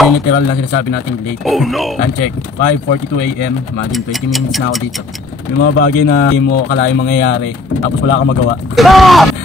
Ito yung literal na sinasabi nating late. Time check, 5:42 AM. Imagine 20 minutes na ako dito. May mga bagay na hindi mo akalain mangyayari, tapos wala kang magawa.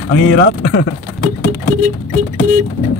Ang hirap.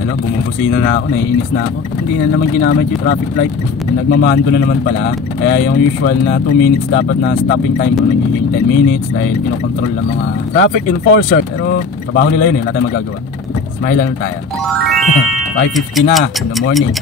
Ano, bumubusina na ako, naiinis na ako. Hindi na naman ginamit yung traffic light. Nagmamando na naman pala. Kaya yung usual na 2 minutes dapat na stopping time ko nagiging 10 minutes dahil kinokontrol ng mga traffic enforcer. Pero trabaho nila yun eh, wala tayong magagawa. Smile lang tayo. 5:50 na in the morning.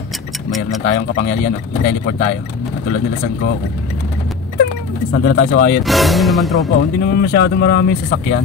Mayroon na tayong kapangyarihan, no? I-teleport tayo. Tulad nila San Goku. Nandun na tayo sa Wyatt. Hindi naman tropa, hindi naman masyado maraming sasakyan.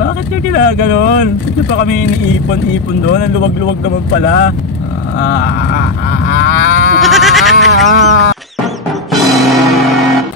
Bakit nyo ginaganon? Hindi pa kami iniipon-ipon doon. Ang luwag-luwag naman pala.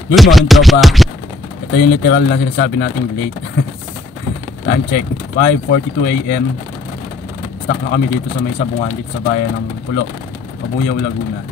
Good morning tropa. Ito yung literal na sinasabi nating late. Time check, 5:42 AM. Stuck na kami dito sa may sabungan dito sa bayan ng Pulo, Kabuyaw, Laguna.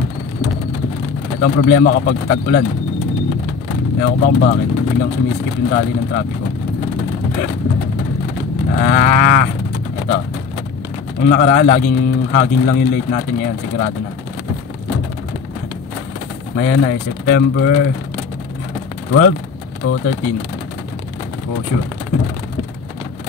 Ito ang problema kapag tag-ulan. Ewan ko ba kung bakit biglang sumisikip yung tali ng trapiko. Ito. Nung nakaraan, laging hugging lang yung late natin ngayon. Sigurado na. Ngayon ay September 12 o 13. Oh sure.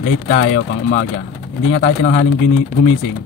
Late tayo pang umaga. Hindi nga tayo tinanghaling gumising.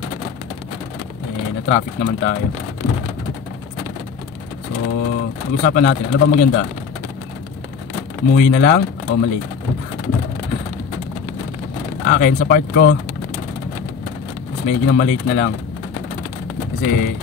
Na traffic naman tayo. So, pag-usapan natin, ano ba maganda? Umuwi na lang o malate? Akin, sa part ko, mas may malate na lang. Kasi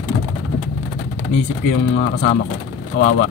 iniisip ko yung mga kasama ko, kawawa.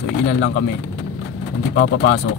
So, ilan lang kami. Hindi pa ako papasok.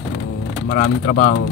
So, maraming trabaho.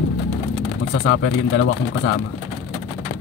Magsasuffer yung dalawa kong kasama.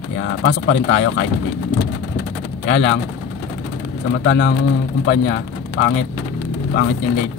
Kaya pasok pa rin tayo kahit late. Kaya lang, sa mata ng kumpanya, pangit yung late.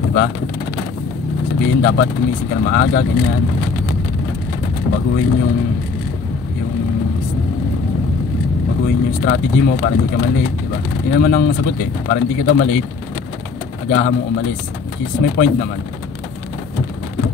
Diba? Sabihin dapat gumising ka na maaga, ganyan. Baguhin yung strategy mo para hindi ka malate, diba? Yun naman ang sagot eh, para hindi ka daw malate, agahan mo umalis, which is may point naman.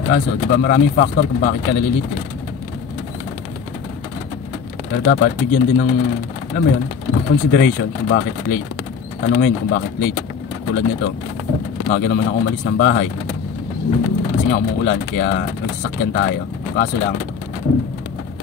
Kaso, diba, maraming factor kung bakit ka nalilate eh. Pero dapat bigyan din ng, alam mo yun, consideration kung bakit late. Tanungin kung bakit late. Tulad nito, bago naman ako umalis ng bahay kasi nga umuulan, kaya nagsasakyan tayo. Kaso lang,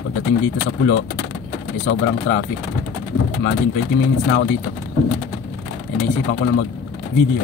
pagdating dito sa Pulo eh sobrang traffic. Imagine 20 minutes na ako dito. Naisipan ko na mag video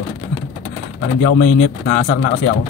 para hindi ako mainip. Naasar na kasi ako,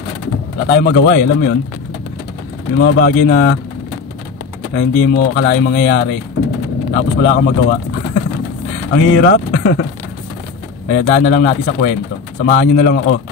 wala tayong magawa eh, alam mo yun. May mga bagay na hindi mo akalain mangyayari, tapos wala kang magawa. Ang hirap. Kaya daan na lang natin sa kwento. Samahan nyo na lang ako.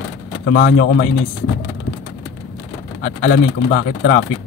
Samahan nyo ako mainis at alamin kung bakit traffic.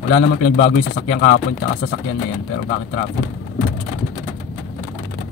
Wala naman pinagbago yung sasakyan kahapon tsaka sasakyan na yan, pero bakit traffic?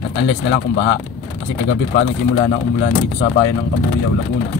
At unless na lang kung baha. Kasi kagabi pa nagsimula na umulan dito sa bayan ng Kabuyaw, Laguna.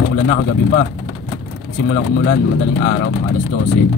Umulan na kagabi pa. Nagsimulang umulan madaling araw, mga alas 12.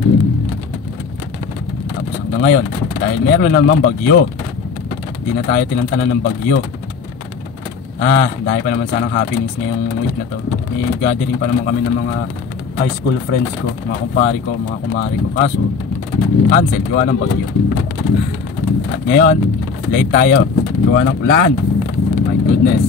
Tapos hanggang ngayon, dahil meron na namang bagyo, hindi na tayo tinantanan ng bagyo. Dahil pa naman sanang happenings ngayong week na to. May gathering pa naman kami ng mga high school friends ko, mga kumpare ko, mga kumare ko. Kaso cancel, gawa ng bagyo. At ngayon, late tayo, gawa ng ulan. My goodness.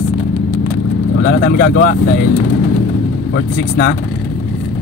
So, wala na tayong magagawa dahil 46 na.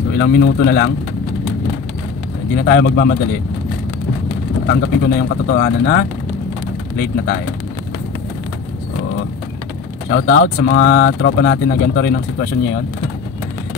So ilang minuto na lang. So, hindi na tayo magmamadali. Tanggapin ko na yung katotohanan na late na tayo. Shout out sa mga tropa natin na ganito rin ang sitwasyon ngayon.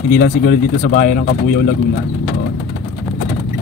Hindi lang siguro dito sa bayan ng Kabuyaw, Laguna. So,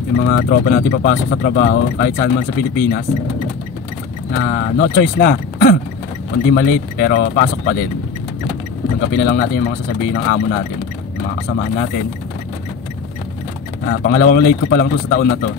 yung mga tropa natin papasok sa trabaho kahit saan man sa Pilipinas, na no choice na kundi malate pero pasok pa din. Tanggapin na lang natin yung mga sasabihin ng amo natin, yung mga kasamahan natin. Pangalawang late ko pa lang to sa taon na to.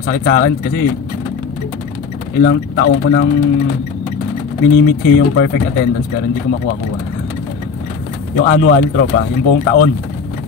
Masakit sa akin kasi ilang taon ko nang minimithi yung perfect attendance pero hindi ko makuha-kuha. Yung annual tropa, yung buong taon.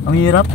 Ang hirap.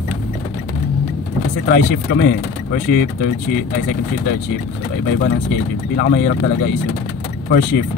Kasi tri-shift kami. First shift, third shift, second shift, third shift. So iba-iba ng schedule. Pinakamahirap talaga is yung first shift.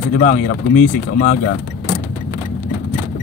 Kasi diba ang hirap gumising sa umaga.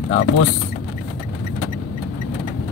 Tapos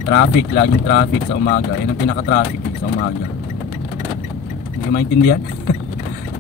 traffic, laging traffic sa umaga. Yan ang pinaka-traffic sa umaga. ko maintindihan.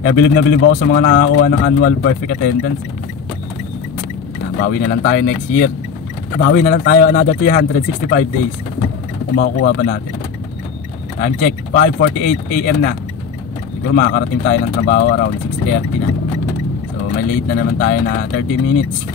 Kaya bilib na bilib ako sa mga nakakakuha ng annual perfect attendance. Bawi na lang tayo next year. Bawi na lang tayo another 365 days kung makukuha pa natin. Time check, 5:48 AM na. Siguro makakarating tayo ng trabaho around 6:30 na. So may late na naman tayo na 30 minutes.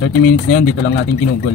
30 minutes na yun, dito lang natin kinugol.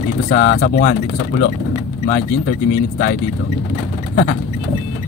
Dito sa Sabungan, dito sa Pulo. Imagine 30 minutes tayo dito.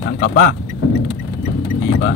Tangka pa. Diba?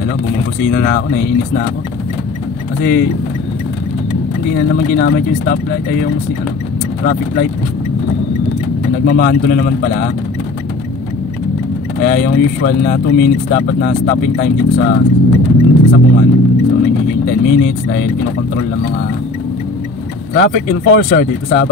Ano, bumubusina na ako, naiinis na ako. Kasi hindi na naman ginamit yung stoplight ay yung ano, traffic light. Nagmamando na naman pala. Kaya yung usual na 2 minutes dapat na stopping time dito sa Sabungan. So nagiging 10 minutes dahil kinokontrol ng mga traffic enforcer dito sa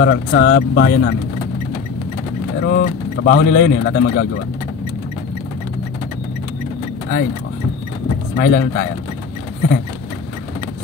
bayan namin. Pero trabaho nila yun eh, wala tayong magagawa. Ay nako, smile lang tayo.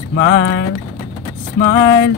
Smile, smile.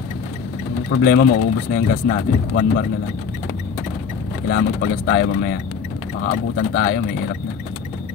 Yung problema, mauubos na yung gas natin, 1 bar na lang. Kailangan magpagas tayo mamaya, makaabutan tayo, may hirap na.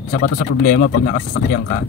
Isa pa to sa problema pag nakasasakyan ka.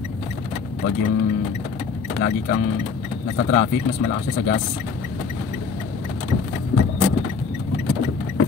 Pag yung lagi kang nasa traffic, mas malakas siya sa gas.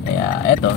Kaya eto,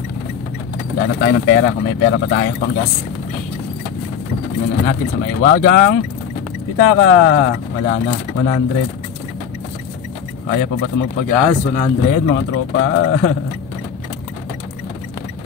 daan na tayo ng pera kung may pera pa tayo pang gas. Tingnan na natin sa may wagang pitaka. Wala na, 100. Kaya pa ba ito magpagas? 100 mga tropa.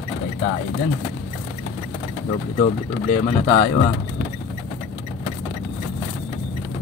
Patay tayo dyan. Doble problema na tayo ah.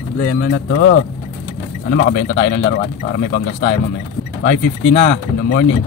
Problema na to. Ano, makabenta tayo ng laruan para may panggas tayo mamaya. 5:50 na in the morning.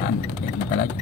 Yan, na talaga.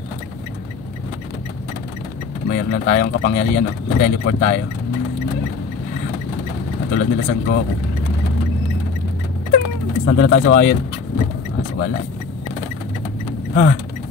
Mayroon lang tayong kapangyarihan, no? Na-teleport tayo. Katulad nila sa Goku. Tapos nandun na tayo sa Wyatt. So wala eh.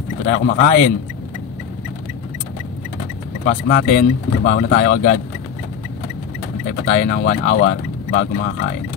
Hindi pa tayo kumakain. Pagpasok natin, trabaho na tayo agad. Antay pa tayo ng 1 hour bago makakain.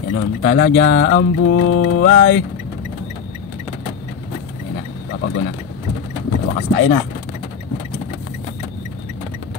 Ganun talaga ang buhay. Ayan na, papago na. Wakas tayo na.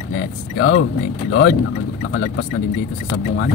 Let's go. Thank you Lord. Nakalagpas na din dito sa Sabungan.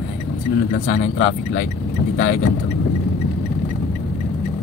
Ay, sinunod lang sana yung traffic light. Hindi tayo ganito.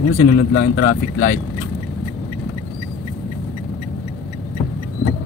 Kung sinunod lang yung traffic light,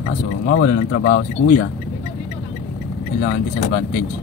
kaso mawala ng trabaho si kuya. Kailangan disadvantage.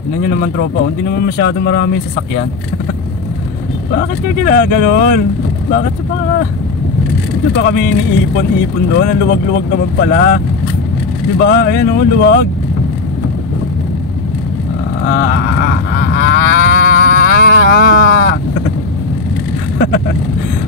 Tignan nyo naman tropa, hindi naman masyado maraming sasakyan. Bakit ka ginaganon? Bakit pa kami iniipon-ipon doon? Ang luwag-luwag naman pala. Diba? Ayan o, luwag.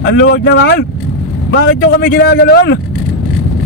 Ang luwag naman. Bakit nyo kami ginaganon?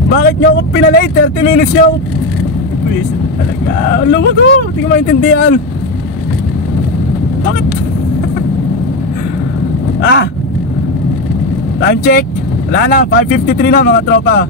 Bakit nyo ako pinalay? 30 minutes nyo. Please, talaga. Ang luwag o. Hindi ko maintindihan. Bakit? Time check. Wala na, 5:53 na mga tropa.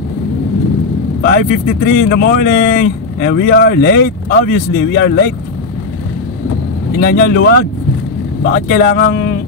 5:53 in the morning. And we are late. Obviously, we are late. Tingnan nyo, luwag. Bakit kailangang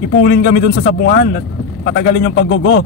ipunin kami dun sa Sabungan at patagalin yung paggogo?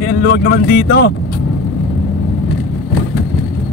Yan, luwag naman dito.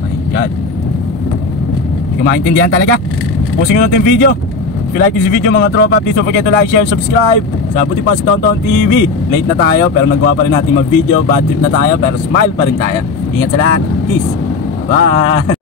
My God. Hindi ko maintindihan talaga. Pusing nyo natin yung video. If you like this video mga tropa, please don't forget to like, share, subscribe sa Buti Pa sa Tonton TV. Late na tayo pero nagawa pa rin natin mag-video. Bad trip na tayo pero smile pa rin tayo. Ingat sa lahat. Peace. Bye.